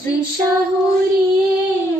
তৃষা হরিয়ে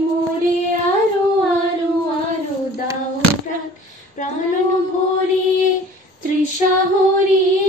মোরে আরো আরো আরো দাও প্রাণ, প্রাণ ভরিয়ে তৃষা হরিয়ে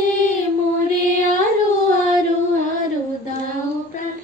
মোরে আরো আরো আরো দাও প্রাণ।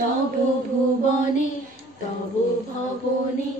তব ভুবনে তব ভবনে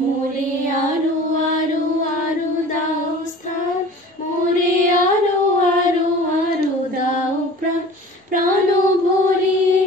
মোরে আরো আরো আরো দাও স্থান, মোরে আরো আরো আরো দাও প্রাণ, প্রাণ ভরিয়ে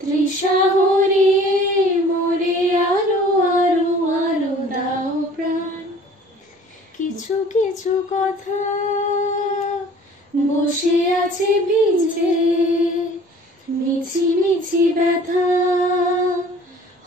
তৃষা হরিয়ে মোরে আরো আরো আরো দাও প্রাণ। কিছু কিছু কথা বসে আছে ভিজে, মিছি মিছি ব্যথা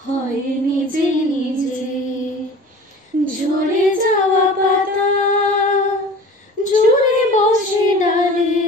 হয় নিজে নিজে। ঝরে যাওয়া পাতা জুড়ে বসে ডালে,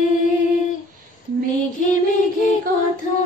মেঘে মেঘে কথা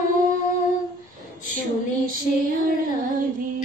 শুনে সে আড়ালে।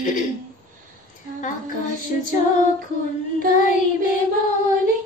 আকাশ যখন গাইবে বলে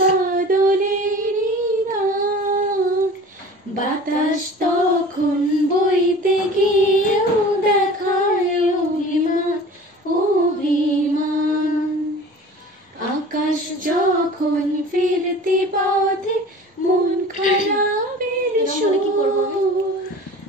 বাদলেরই গান, বাতাস তখন বইতে গিয়েও দেখায় অভিমান অভিমান। আকাশ যখন ফিরতি পথে মন খারাপের সুর,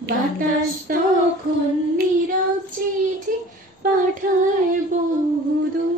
বাতাস তখন নীরব চিঠি পাঠায় বহুদূর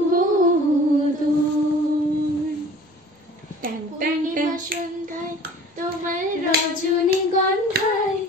বহুদূর। সন্ধ্যায় তোমার রজনী গন্ধায়,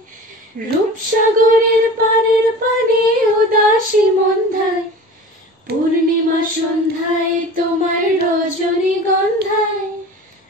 রূপসাগরের পারের পানে উদাসী মন্ধায়। পূর্ণিমা সন্ধ্যায় তোমার রজনী গন্ধায়,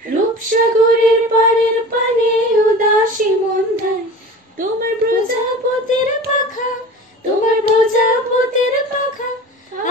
রূপসাগরের পারের পানে উদাসী মন্ধায়। তোমার প্রজাপতির পাখা, তোমার প্রজাপতির পাখা,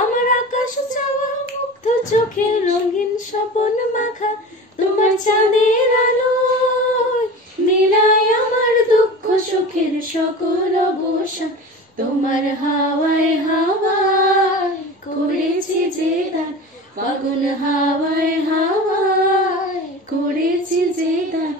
আমার আকাশ চাওয়া মুগ্ধ চোখের রঙিন স্বপন মাখা। তোমার চাঁদের আলোয় নীলায় আমার দুঃখ সুখের সকল অবসান। তোমার হাওয়ায় হাওয়ায় করেছি যে দান, ফাগুন হাওয়ায় হাওয়ায় করেছি যে দান।